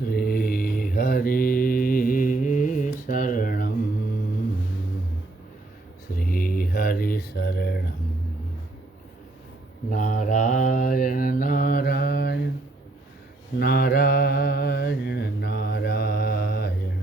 श्रीहरि शरणं श्रीहरि शरणं नारायण नारायण नारायण नारायण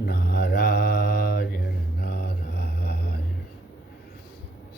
नारायण नारायण।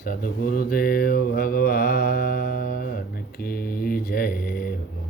सद्गुरुदेव भगवान की जय हो।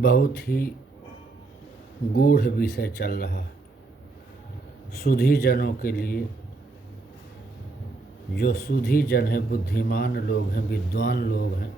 बहुत ही गूढ़ विषय चल रहा सुधी जनों के लिए। जो सुधी जन है, बुद्धिमान लोग हैं, विद्वान लोग हैं,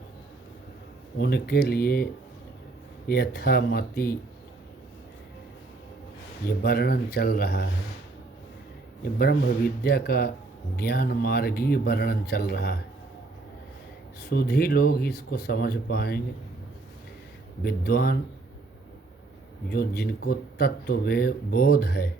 उनके लिए यथामति ये वर्णन चल रहा है। ये ब्रह्म विद्या का ज्ञान मार्गीय वर्णन चल रहा है। सुधी लोग ही इसको समझ पाएंगे। विद्वान जो जिनको तत्व बोध है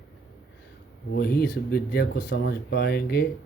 वही इस विद्या को समझ पाएंगे,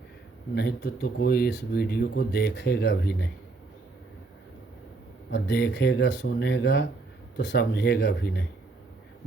नहीं तो कोई इस वीडियो को देखेगा भी नहीं, और देखेगा सुनेगा तो समझेगा भी नहीं,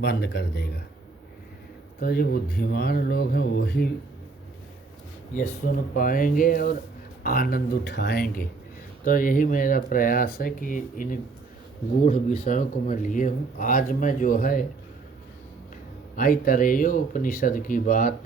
बंद कर देगा। तो जो बुद्धिमान लोग हैं वही ये सुन पाएंगे और आनंद उठाएंगे। तो यही मेरा प्रयास है कि इन गूढ़ विषयों को मैं लिए हूँ। आज मैं जो है आइतरेय उपनिषद की बात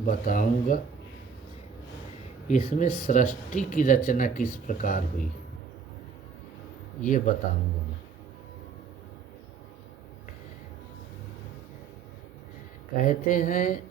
बताऊंगा। इसमें सृष्टि की रचना किस प्रकार हुई ये बताऊंगा मैं। कहते हैं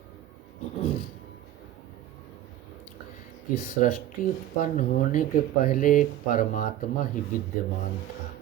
कि सृष्टि उत्पन्न होने के पहले एक परमात्मा ही विद्यमान था।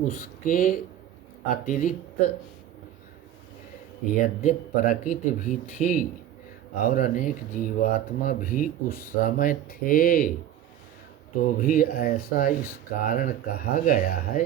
उसके अतिरिक्त यद्यपि प्रकृति भी थी और अनेक जीवात्मा भी उस समय थे, तो भी ऐसा इस कारण कहा गया है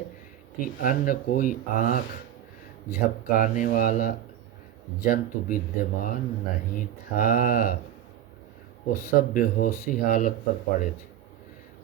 कि अन्य कोई आँख झपकाने वाला जंतु विद्यमान नहीं था। वो सब बेहोशी हालत पर पड़े थे।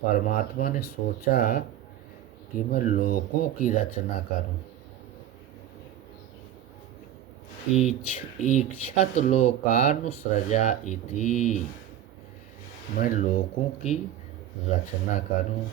परमात्मा ने सोचा कि मैं लोकों की रचना करूं। ईक्षत लोकानुसृजा इति, मैं लोकों की रचना करूं।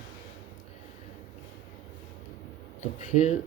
तो फिर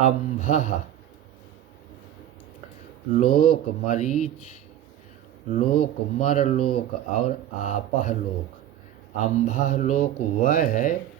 अम्भः लोक, मरीच लोक, मरलोक और आपह लोक। अम्भः लोक वह है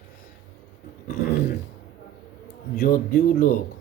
जो द्युलोक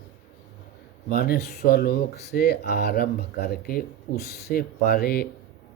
माने स्वलोक से आरंभ करके उससे परे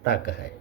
तक है।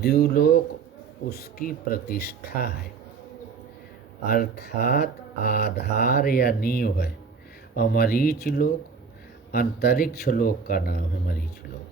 द्युलोक उसकी प्रतिष्ठा है, अर्थात आधार या नींव है। और मरीच लोक अंतरिक्ष लोक का नाम है। मरीच लोक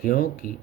क्योंकि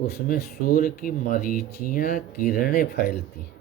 उसमें सूर्य की मरीचियाँ किरणें फैलती हैं।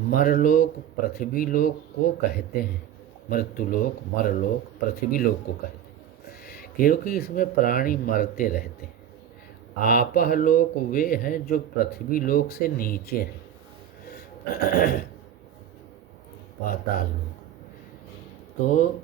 मरलोक पृथ्वी लोक को कहते हैं। मृत्युलोक, मरलोक पृथ्वी लोक को कहते हैं क्योंकि इसमें प्राणी मरते रहते हैं। आपह लोक वे हैं जो पृथ्वी लोक से नीचे हैं, पाताल लोक। तो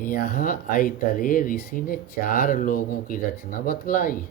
यहाँ आइतरेय ऋषि ने 4 लोगों की रचना बतलाई।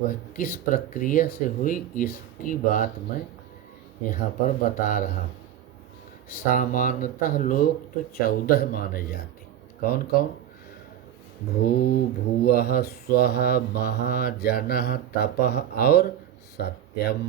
वह किस प्रक्रिया से हुई इसकी बात मैं यहाँ पर बता रहा हूँ। सामान्यतः लोग तो 14 माने जाते। कौन कौन? भू, भुवः, स्वः, महा, जनः, तपः और सत्यम।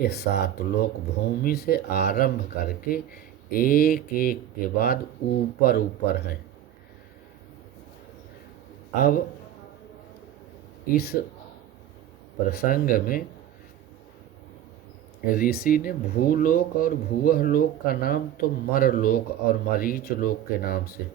ये 7 लोक भूमि से आरंभ करके एक एक के बाद ऊपर ऊपर हैं। अब इस प्रसंग में ऋषि ने भूलोक और भुवः लोक का नाम तो मरलोक और मरीच लोक के नाम से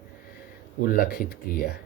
उल्लिखित किया है।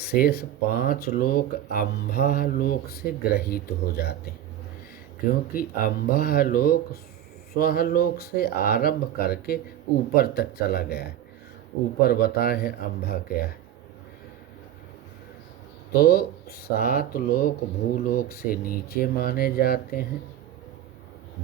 शेष 5 लोक अम्भः लोक से ग्रहित हो जाते हैं क्योंकि अम्भः लोक स्वलोक से आरंभ करके ऊपर तक चला गया है। ऊपर बताए हैं अम्भा क्या है। तो 7 लोक भूलोक से नीचे माने जाते हैं,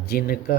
जिनका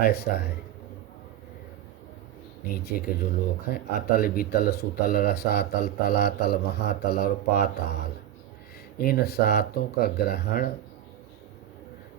ऐसा है। नीचे के जो लोक हैं, अतल वितल सुतल रसातल तलातल महातल और पाताल, इन 7 का ग्रहण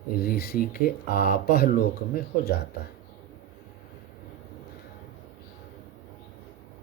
ऋषि के आपह लोक में हो जाता है,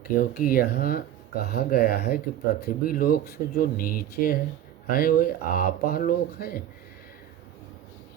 क्योंकि यहाँ कहा गया है कि पृथ्वी लोक से जो नीचे हैं वे आपह लोक हैं।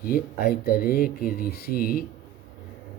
ये ऐतरेय के ऋषि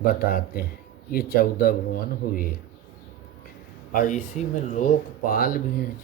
बताते हैं। ये 14 भुवन हुए और इसी में लोकपाल भी हैं।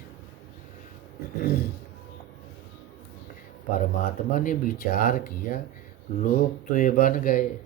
परमात्मा ने विचार किया, लोक तो ये बन गए,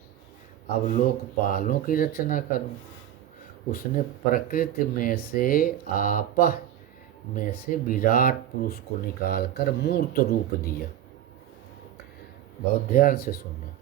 अब लोकपालों की रचना करूं। उसने प्रकृति में से आपह में से विराट पुरुष को निकालकर मूर्त रूप दिया। बहुत ध्यान से सुनना।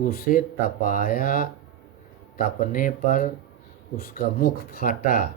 उसे तपाया, तपने पर उसका मुख फटा,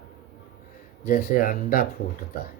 जैसे अंडा फूटता है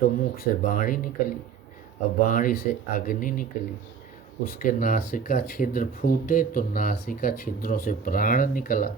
तो मुख से वाणी निकली और वाणी से अग्नि निकली। उसके नासिका छिद्र फूटे तो नासिका छिद्रों से प्राण निकला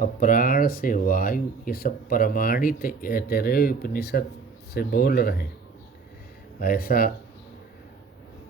और प्राण से वायु। ये सब प्रमाणित ऐतरेय उपनिषद से बोल रहे हैं, ऐसा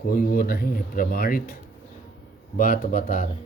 कोई वो नहीं है, प्रमाणित बात बता रहे हैं।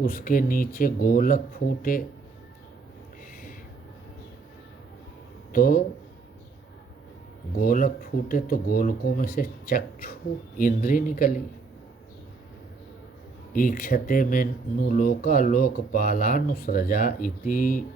उसके नीचे गोलक फूटे तो गोलकों में से चक्षु इंद्री निकली। ईक्षते में नुलोका लोकपालानुसृजा इति।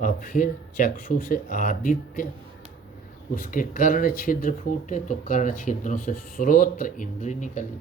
और फिर चक्षु से आदित्य, उसके कर्ण छिद्र फूटे तो कर्ण छिद्रों से श्रोत्र इंद्री निकली।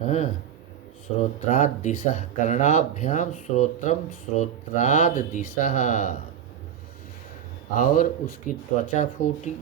हाँ, श्रोत्राद दिशा, कर्णाभ्याम श्रोत्रम श्रोत्राद दिशा। और उसकी त्वचा फूटी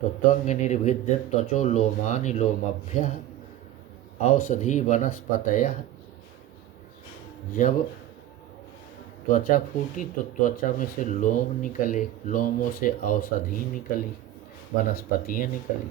तो तंग निर्भिद्य त्वचो लोमानि लोमभ्यः औषधि वनस्पतयः। जब त्वचा फूटी तो त्वचा में से लोम निकले, लोमों से औषधि निकली, वनस्पतियाँ निकली।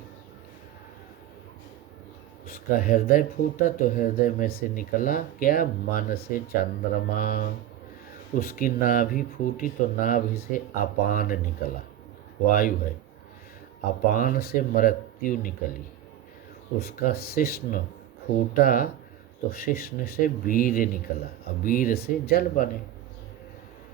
उसका हृदय फूटा तो हृदय में से निकला क्या, मन से चंद्रमा। उसकी नाभि फूटी तो नाभि से अपान निकला, वायु है। अपान से मृत्यु निकली। उसका शिश्न फूटा तो शिश्न से वीर निकला और वीर से जल बने।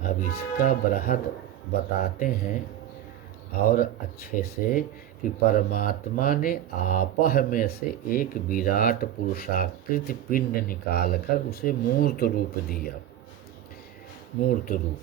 अब इसका बृहद बताते हैं और अच्छे से कि परमात्मा ने आपह में से एक विराट पुरुषाकृति पिंड निकालकर उसे मूर्त रूप दिया। मूर्त रूप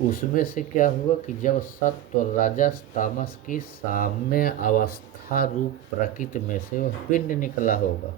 उसमें से क्या हुआ कि जब सत्व रजस तमस की साम्य अवस्था रूप प्रकृति में से वह पिंड निकला होगा,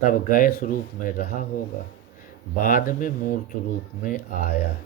तब गैस रूप में रहा होगा, बाद में मूर्त रूप में आया।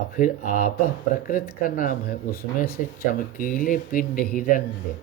और फिर आपह प्रकृति का नाम है। उसमें से चमकीले पिंड हिरण्य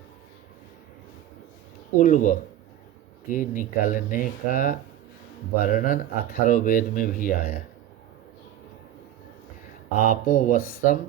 उल्व के निकलने का वर्णन अथर्ववेद में भी आया। आपो वत्सम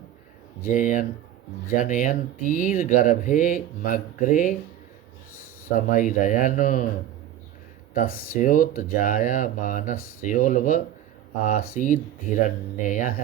जनयंतीर गर्भे मग्रे समैरयन तस्योत जाया मानस्योल्व आसीद्धिरण्यः।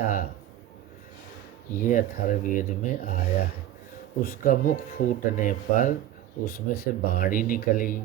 ये अथर्ववेद में आया है। उसका मुख फूटने पर उसमें से वाणी निकली,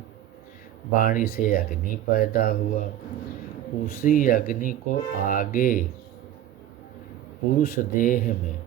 वाणी से अग्नि पैदा हुआ। उसी अग्नि को आगे पुरुष देह में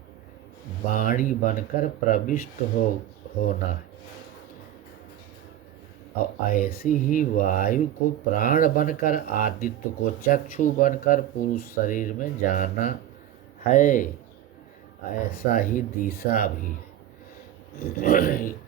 वाणी बनकर प्रविष्ट होना है। और ऐसी ही वायु को प्राण बनकर, आदित्य को चक्षु बनकर पुरुष शरीर में जाना है। ऐसा ही दिशा भी है।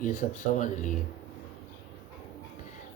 ये सब समझ लिए।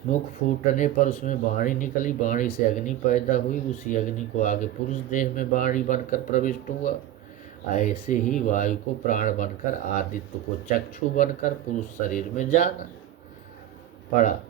मुख फूटने पर उसमें वाणी निकली, वाणी से अग्नि पैदा हुई, उसी अग्नि को आगे पुरुष देह में वाणी बनकर प्रविष्ट हुआ। ऐसे ही वायु को प्राण बनकर, आदित्य को चक्षु बनकर पुरुष शरीर में जाना पड़ा।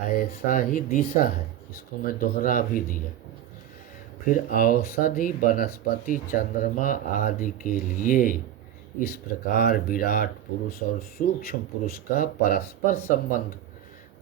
ऐसा ही दिशा है, इसको मैं दोहरा भी दिया। फिर औषधि वनस्पति चंद्रमा आदि के लिए इस प्रकार विराट पुरुष और सूक्ष्म पुरुष का परस्पर संबंध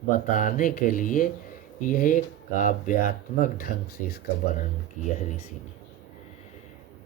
बताने के लिए यह एक काव्यात्मक ढंग से इसका वर्णन किया है ऋषि ने।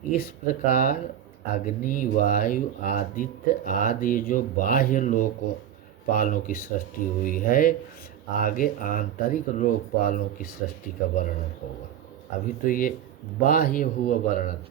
इस प्रकार अग्नि, वायु, आदित्य आदि जो बाह्य लोकपालों की सृष्टि हुई है, आगे आंतरिक लोकपालों की सृष्टि का वर्णन होगा। अभी तो ये बाह्य हुआ वर्णन,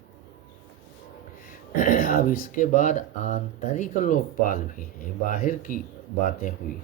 अब इसके बाद आंतरिक लोकपाल भी है, बाहर की बातें हुई।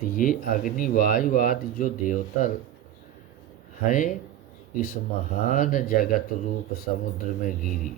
तो ये अग्नि, वायु आदि जो देवता हैं, इस महान जगत रूप समुद्र में गिरी,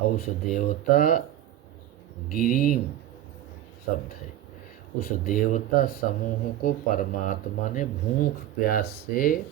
और उस देवता गिरीम शब्द है, उस देवता समूह को परमात्मा ने भूख प्यास से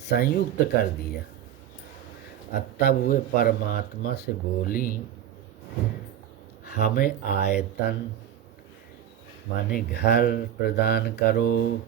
संयुक्त कर दिया। तब वे परमात्मा से बोली, हमें आयतन माने घर प्रदान करो,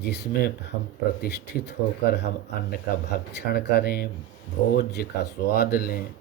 जिसमें हम प्रतिष्ठित होकर हम अन्न का भक्षण करें, भोज्य का स्वाद लें।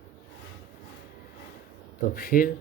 तो फिर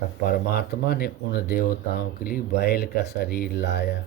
तब परमात्मा ने उन देवताओं के लिए बैल का शरीर लाया।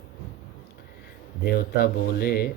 देवता बोले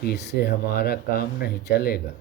कि इससे हमारा काम नहीं चलेगा।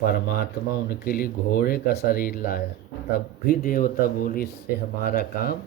परमात्मा उनके लिए घोड़े का शरीर लाया, तब भी देवता बोली इससे हमारा काम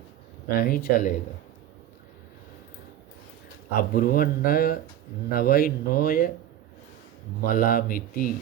नहीं चलेगा। अब्रुवन नवै नोय मलामिति,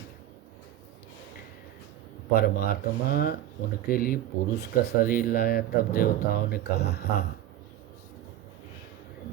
परमात्मा उनके लिए पुरुष का शरीर लाया, तब देवताओं ने कहा हाँ,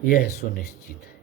यह सुनिश्चित है,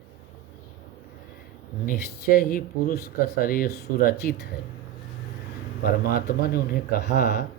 निश्चय ही पुरुष का शरीर सुरचित है। परमात्मा ने उन्हें कहा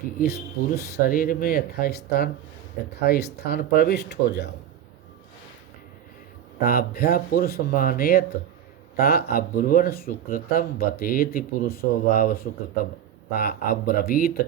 कि इस पुरुष शरीर में यथास्थान प्रविष्ट हो जाओ। ताभ्या पुरुष मानेत ता अब्रुवन सुकृतम बतेति पुरुषो भाव सुकृतम ता अब्रवीत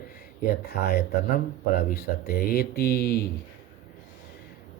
यथायतनम प्रविशतेति।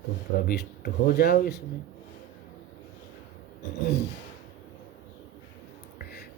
तुम प्रविष्ट हो जाओ इसमें।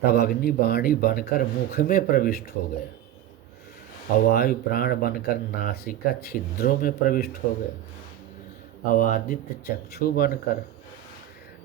तब अग्नि वाणी बनकर मुख में प्रविष्ट हो गया, और वायु प्राण बनकर नासिका छिद्रों में प्रविष्ट हो गया, और आदित्य चक्षु बनकर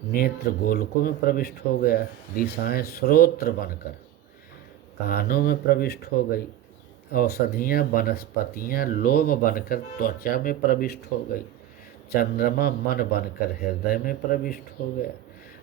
नेत्र गोलकों में प्रविष्ट हो गया, दिशाएं श्रोत्र बनकर कानों में प्रविष्ट हो गई, औषधियाँ वनस्पतियाँ लोम बनकर त्वचा में प्रविष्ट हो गई, चंद्रमा मन बनकर हृदय में प्रविष्ट हो गया,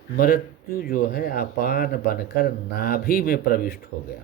मृत्यु जो है अपान बनकर नाभि में प्रविष्ट हो गया,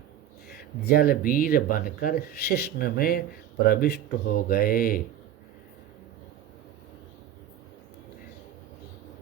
जल वीर बनकर शिश्न में प्रविष्ट हो गए,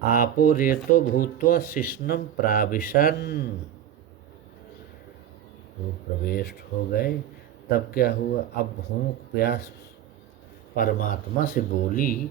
आपो रेतो भूत्वा शिश्नम प्राविशन, वो प्रविष्ट हो गए। तब क्या हुआ, अब भूख प्यास परमात्मा से बोली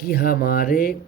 कि हमारे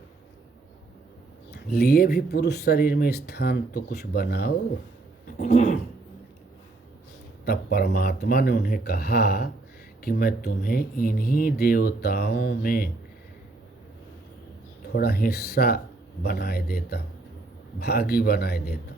लिए भी पुरुष शरीर में स्थान तो कुछ बनाओ। तब परमात्मा ने उन्हें कहा कि मैं तुम्हें इन्हीं देवताओं में थोड़ा हिस्सा बनाए देता हूँ, भागी बनाए देता हूँ।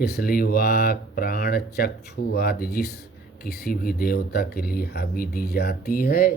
इसलिए वाक प्राण चक्षु आदि जिस किसी भी देवता के लिए हावी दी जाती है,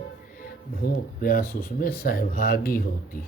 भूख प्यास उसमें सहभागी होती।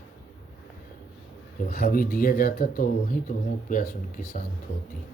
जब हावी दिया जाता तो वहीं तो भूख प्यास उनकी शांत होती।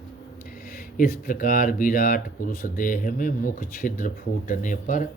इस प्रकार विराट पुरुष देह में मुख छिद्र फूटने पर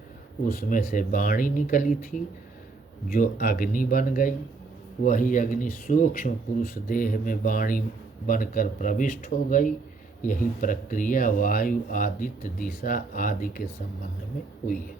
उसमें से वाणी निकली थी, जो अग्नि बन गई। वही अग्नि सूक्ष्म पुरुष देह में वाणी बनकर प्रविष्ट हो गई। यही प्रक्रिया वायु आदित्य दिशा आदि के संबंध में हुई है।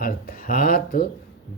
अर्थात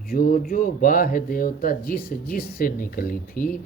जो बाह्य देवता जिस से निकली थी,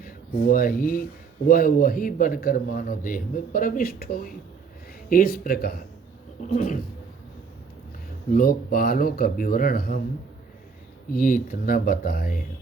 वही बनकर मानव देह में प्रविष्ट हुई। इस प्रकार लोकपालों का विवरण हम ये इतना बताए हैं।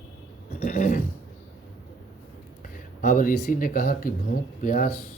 अब ऋषि ने कहा कि भूख प्यास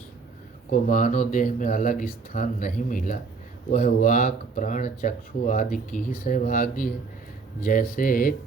को मानव देह में अलग स्थान नहीं मिला, वह वाक प्राण चक्षु आदि की ही सहभागी है। जैसे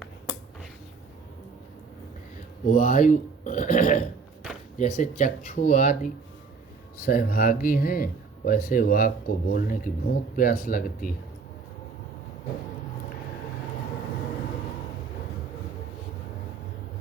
वायु जैसे चक्षु आदि सहभागी हैं, वैसे वाक को बोलने की भूख प्यास लगती है।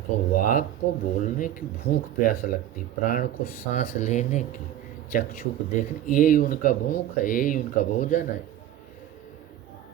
तो वाक को बोलने की भूख प्यास लगती, प्राण को सांस लेने की, चक्षु को देखने, यही उनका भूख है, यही उनका भोजन है।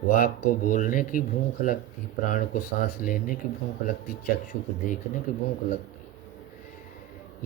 वाक को बोलने की भूख लगती, प्राण को सांस लेने की भूख लगती, चक्षु को देखने की भूख लगती,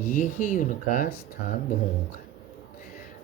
यही उनका स्थान भूख है।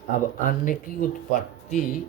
अब अन्न की उत्पत्ति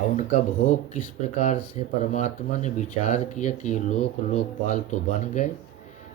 और उनका भोग किस प्रकार से, परमात्मा ने विचार किया कि लोकपाल तो बन गए,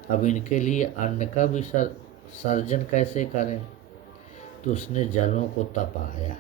अब इनके लिए अन्न का विसर्जन कैसे करें। तो उसने जलों को तपाया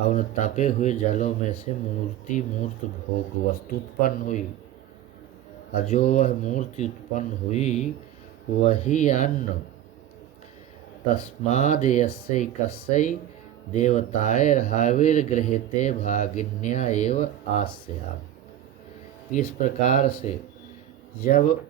और उन तपे हुए जलों में से मूर्त भोग वस्तु उत्पन्न हुई, और जो वह मूर्ति उत्पन्न हुई वही अन्न। तस्माद् यस्यै कस्यै देवताैर्हविर्गृहीते भागिन्या एव आस्याम्। इस प्रकार से जब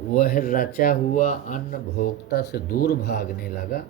वह रचा हुआ अन्न भोक्ता से दूर भागने लगा,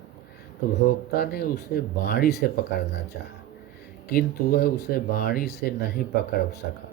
तो भोक्ता ने उसे बाणी से पकड़ना चाहा, किंतु वह उसे बाणी से नहीं पकड़ सका।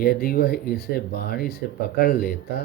यदि वह इसे बाणी से पकड़ लेता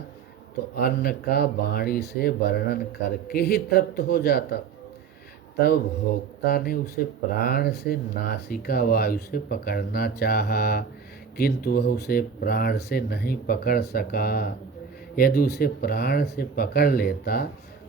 तो अन्न का बाणी से वर्णन करके ही तृप्त हो जाता। तब भोक्ता ने उसे प्राण से नासिका वायु से पकड़ना चाहा, किंतु वह उसे प्राण से नहीं पकड़ सका। यदि उसे प्राण से पकड़ लेता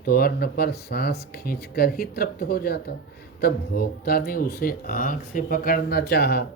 तो अन्न पर सांस खींचकर ही तृप्त हो जाता। तब भोक्ता ने उसे आँख से पकड़ना चाहा,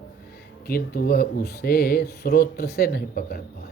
किंतु वह उसे श्रोत्र से नहीं पकड़ पाया।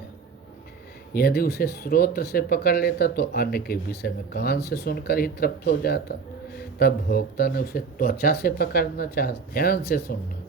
यदि उसे श्रोत्र से पकड़ लेता तो अन्न के विषय में कान से सुनकर ही तृप्त हो जाता। तब भोक्ता ने उसे त्वचा से पकड़ना चाहा, ध्यान से सुनना,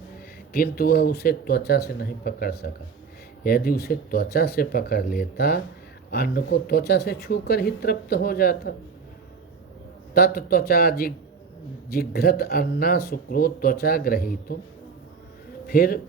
किंतु वह उसे त्वचा से नहीं पकड़ सका। यदि उसे त्वचा से पकड़ लेता, अन्न को त्वचा से छूकर ही तृप्त हो जाता। तत् त्वचा जिघ्रत अन्ना सुक्रो त्वचा ग्रहीतुम। फिर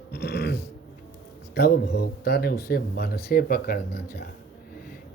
तब भोक्ता ने उसे मन से पकड़ना चाहा,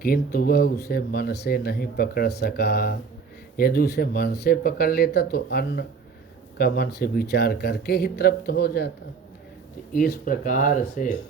किंतु वह उसे मन से नहीं पकड़ सका। यदि उसे मन से पकड़ लेता तो अन्न का मन से विचार करके ही तृप्त हो जाता। तो इस प्रकार से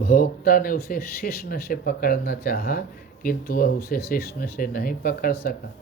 भोक्ता ने उसे शिश्न से पकड़ना चाहा, किंतु वह उसे शिश्न से नहीं पकड़ सका।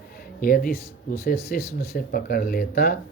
यदि उसे शिश्न से पकड़ लेता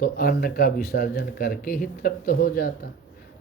तो अन्न का विसर्जन करके ही तृप्त हो जाता।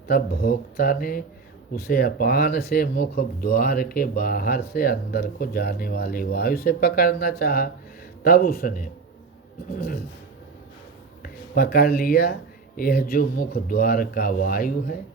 तब भोक्ता ने उसे अपान से मुख द्वार के बाहर से अंदर को जाने वाली वायु से पकड़ना चाहा। तब उसने पकड़ लिया। यह जो मुख द्वार का वायु है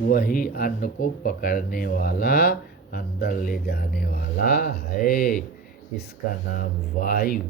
वही अन्न को पकड़ने वाला, अंदर ले जाने वाला है। इसका नाम वायु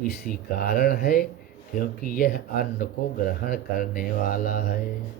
इसी कारण है क्योंकि यह अन्न को ग्रहण करने वाला है।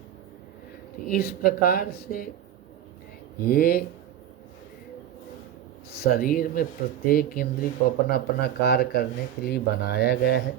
तो इस प्रकार से ये शरीर में प्रत्येक इंद्रिय को अपना अपना कार्य करने के लिए बनाया गया है।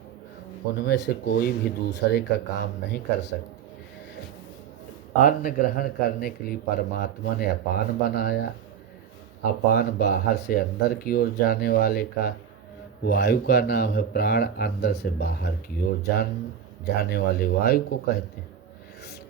उनमें से कोई भी दूसरे का काम नहीं कर सकती। अन्न ग्रहण करने के लिए परमात्मा ने अपान बनाया। अपान बाहर से अंदर की ओर जाने वाले का वायु का नाम है प्राण। अंदर से बाहर की ओर जाने वाले वायु को कहते हैं।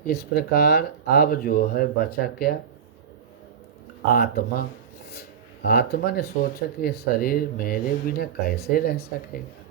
इस प्रकार अब जो है बचा क्या, आत्मा। आत्मा ने सोचा कि ये शरीर मेरे बिना कैसे रह सकेगा,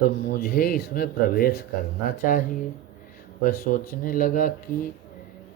तो मुझे इसमें प्रवेश करना चाहिए। वह सोचने लगा कि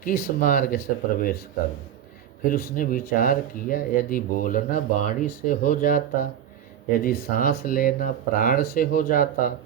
किस मार्ग से प्रवेश करूं। फिर उसने विचार किया, यदि बोलना वाणी से हो जाता, यदि सांस लेना प्राण से हो जाता,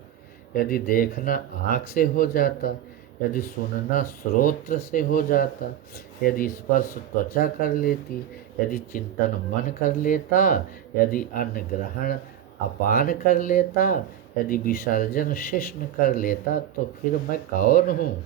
यदि देखना आँख से हो जाता, यदि सुनना श्रोत्र से हो जाता, यदि स्पर्श त्वचा कर लेती, यदि चिंतन मन कर लेता, यदि अन्न ग्रहण अपान कर लेता, यदि विसर्जन शिश्न कर लेता, तो फिर मैं कौन हूँ,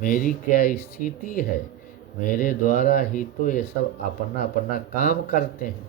मेरी क्या स्थिति है। मेरे द्वारा ही तो ये सब अपना अपना काम करते हैं।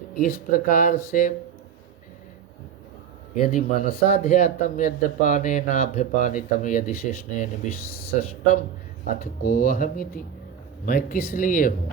तो इस प्रकार से यदि मनसा ध्यातम यद्यपाने नाभ्यपानितम यदि शेषनेन विशिष्टम अथ को अहमिति, मैं किस लिए हूँ।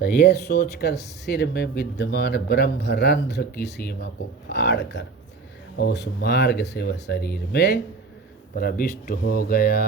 तो यह सोचकर सिर में विद्यमान ब्रह्मरंध्र की सीमा को फाड़कर और उस मार्ग से वह शरीर में प्रविष्ट हो गया।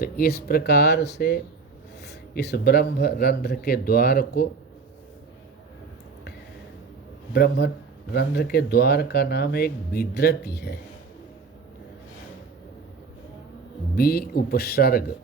तो इस प्रकार से इस ब्रह्मरंध्र के द्वार को, ब्रह्मरंध्र के द्वार का नाम एक विद्रति है, बी उपसर्ग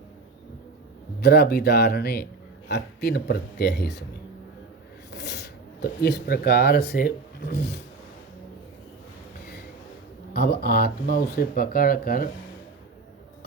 द्रविदारणे अक्तिन प्रत्यय है इसमें। तो इस प्रकार से अब आत्मा उसे पकड़कर,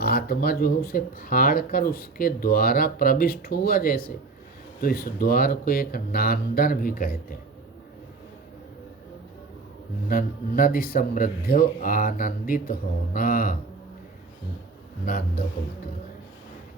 आत्मा जो है उसे फाड़कर उसके द्वारा प्रविष्ट हुआ जैसे, तो इस द्वार को एक नांदन भी कहते हैं। नदी समृद्ध आनंदित होना, नंद बोलते हैं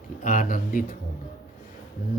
कि आनंदित होना।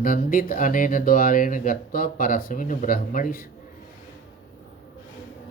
नंदित अनेन द्वारेण गत्वा परस्मिन् ब्रह्मणि,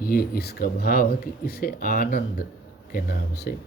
ये इसका भाव है कि इसे आनंद के नाम से,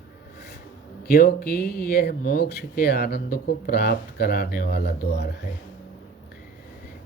क्योंकि यह मोक्ष के आनंद को प्राप्त कराने वाला द्वार है।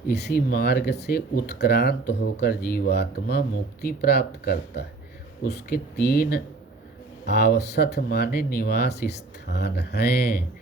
इसी मार्ग से उत्क्रांत होकर जीवात्मा मुक्ति प्राप्त करता है। उसके 3 आवसथ माने निवास स्थान हैं।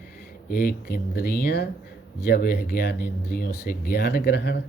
एक इंद्रियां, जब यह ज्ञान इंद्रियों से ज्ञान ग्रहण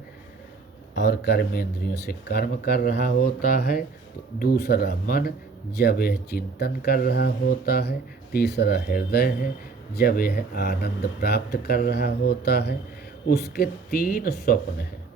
और कर्मेंद्रियों से कर्म कर रहा होता है, तो दूसरा मन, जब यह चिंतन कर रहा होता है। तीसरा हृदय है, जब यह आनंद प्राप्त कर रहा होता है। उसके 3 स्वप्न हैं,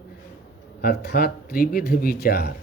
अर्थात त्रिविध विचार।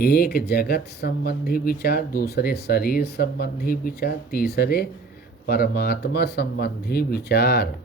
एक जगत संबंधी विचार, दूसरे शरीर संबंधी विचार, तीसरे परमात्मा संबंधी विचार।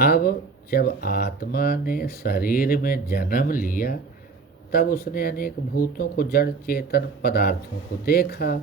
अब जब आत्मा ने शरीर में जन्म लिया, तब उसने अनेक भूतों को, जड़ चेतन पदार्थों को देखा।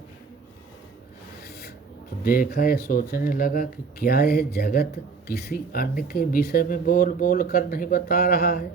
तो देखा, यह सोचने लगा कि क्या यह जगत किसी अन्य के विषय में बोल बोल कर नहीं बता रहा है।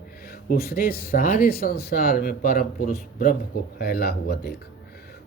उसने सारे संसार में परम पुरुष ब्रह्म को फैला हुआ देखा।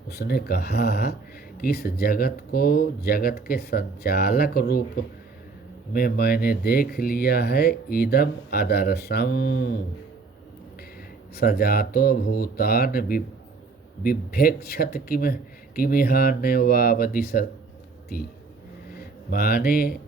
उसने कहा कि इस जगत को जगत के संचालक रूप में मैंने देख लिया है। इदम आदर्शम सजातो भूतान बिभ्यक्षत किमिहान्यवावदिशति, माने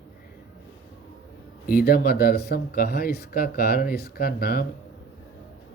इदम आदर्शम कहा, इसका कारण, इसका नाम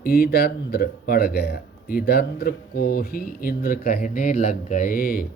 ईदंद्र पड़ गया। ईदंद्र को ही इंद्र कहने लग गए,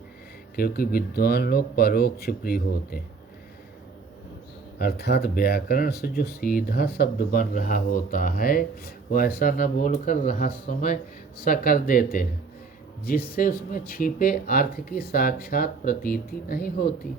क्योंकि विद्वान लोग परोक्ष प्रिय होते हैं। अर्थात व्याकरण से जो सीधा शब्द बन रहा होता है, वो ऐसा न बोलकर रहस्यमय सा कर देते हैं, जिससे उसमें छिपे अर्थ की साक्षात प्रतीति नहीं होती।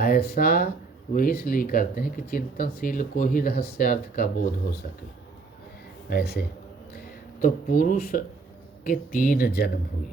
ऐसा वे इसलिए करते हैं कि चिंतनशील को ही रहस्यार्थ का बोध हो सके। ऐसे तो पुरुष के 3 जन्म हुए।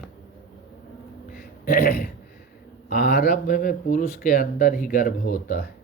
आरंभ में पुरुष के अंदर ही गर्भ होता है,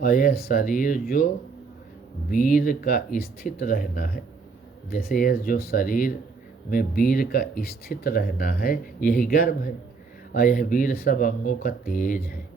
और यह शरीर जो वीर का स्थित रहना है, जैसे यह जो शरीर में वीर का स्थित रहना है, यही गर्भ है। और यह वीर सब अंगों का तेज है।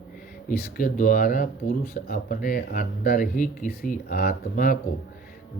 इसके द्वारा पुरुष अपने अंदर ही किसी आत्मा को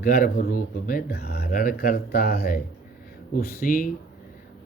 गर्भ रूप में धारण करता है।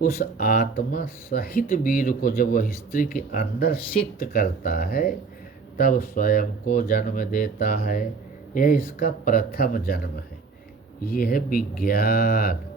उस आत्मा सहित वीर को जब वह स्त्री के अंदर सिक्त करता है, तब स्वयं को जन्म देता है। यह इसका प्रथम जन्म है। यह है विज्ञान।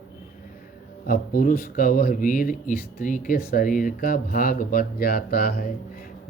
अब पुरुष का वह वीर स्त्री के शरीर का भाग बन जाता है।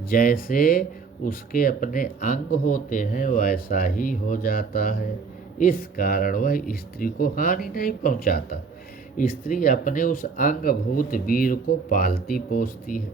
जैसे उसके अपने अंग होते हैं, वैसा ही हो जाता है। इस कारण वह स्त्री को हानि नहीं पहुंचाता। स्त्री अपने उस अंगभूत वीर को पालती पोसती है।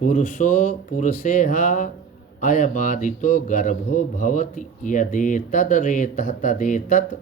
पुरुषे हा अयमादितो गर्भो भवति यदेतद रेतः तदेतत्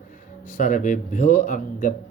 सर्वेभ्यो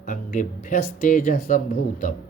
अंगेभ्यस्तेजः संभूतम्।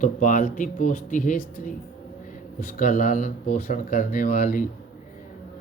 तो पालती पोसती है स्त्री, उसका लालन पोषण करने वाली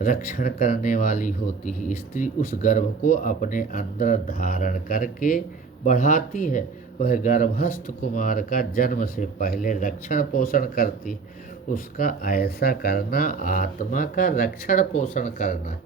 रक्षण करने वाली होती है। स्त्री उस गर्भ को अपने अंदर धारण करके बढ़ाती है। वह गर्भस्थ कुमार का जन्म से पहले रक्षण पोषण करती है। उसका ऐसा करना आत्मा का रक्षण पोषण करना है।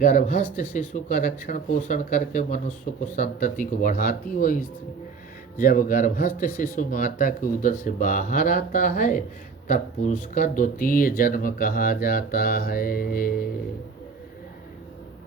गर्भस्थ शिशु का रक्षण पोषण करके मनुष्य को संतति को बढ़ाती वही स्त्री। जब गर्भस्थ शिशु माता के उदर से बाहर आता है तब पुरुष का द्वितीय जन्म कहा जाता है।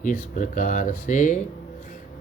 इस प्रकार से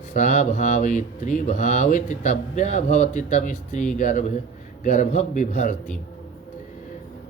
सा भावित्री भावित तव्या भवति तम स्त्री गर्भम बिभर्ति।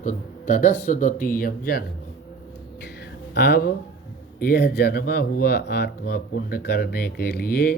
तो तदस्य द्वितीय जन्म। अब यह जन्मा हुआ आत्मा पुण्य करने के लिए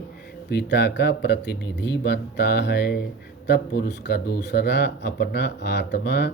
पिता का प्रतिनिधि बनता है। तब पुरुष का दूसरा अपना आत्मा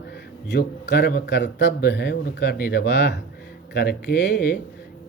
जो कर्म कर्तव्य है उनका निर्वाह करके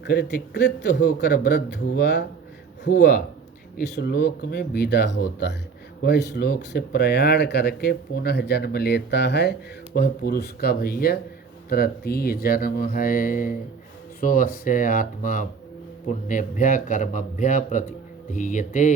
कृतकृत होकर वृद्ध हुआ इस लोक में विदा होता है। वह इस लोक से प्रयाण करके पुनः जन्म लेता है। वह पुरुष का भैया तृतीय जन्म है। सो अस्य आत्मा पुण्यभ्य कर्मभ्य प्रतिधीयते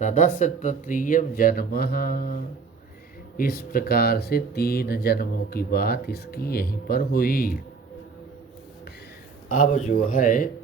तदस्य तृतीय जन्म। इस प्रकार से 3 जन्मों की बात इसकी यहीं पर हुई। अब जो है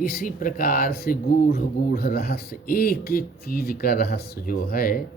इसी प्रकार से गूढ़ गूढ़ रहस्य एक एक चीज का रहस्य जो है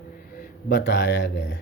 बताया गया।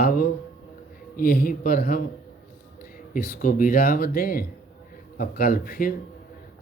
अब यहीं पर हम इसको विराम दें। अब कल फिर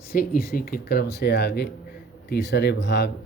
से इसी के क्रम से आगे तीसरे भाग,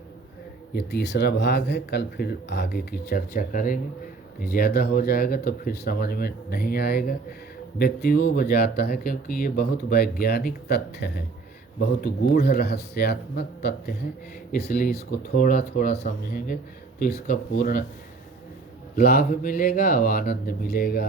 ये तीसरा भाग है, कल फिर आगे की चर्चा करेंगे। ज़्यादा हो जाएगा तो फिर समझ में नहीं आएगा, व्यक्ति उब जाता है, क्योंकि ये बहुत वैज्ञानिक तथ्य हैं, बहुत गूढ़ रहस्यात्मक तथ्य हैं। इसलिए इसको थोड़ा थोड़ा समझेंगे तो इसका पूर्ण लाभ मिलेगा और आनंद मिलेगा।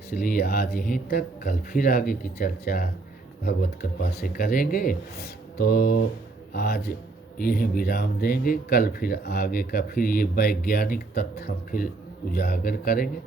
इसलिए आज यहीं तक, कल फिर आगे की चर्चा भगवत कृपा से करेंगे। तो आज यहीं विराम देंगे, कल फिर आगे का फिर ये वैज्ञानिक तथ्य हम फिर उजागर करेंगे।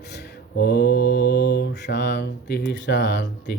ओम शांति शांति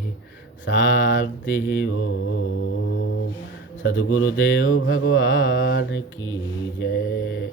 शांति। ओम सद्गुरुदेव भगवान की जय।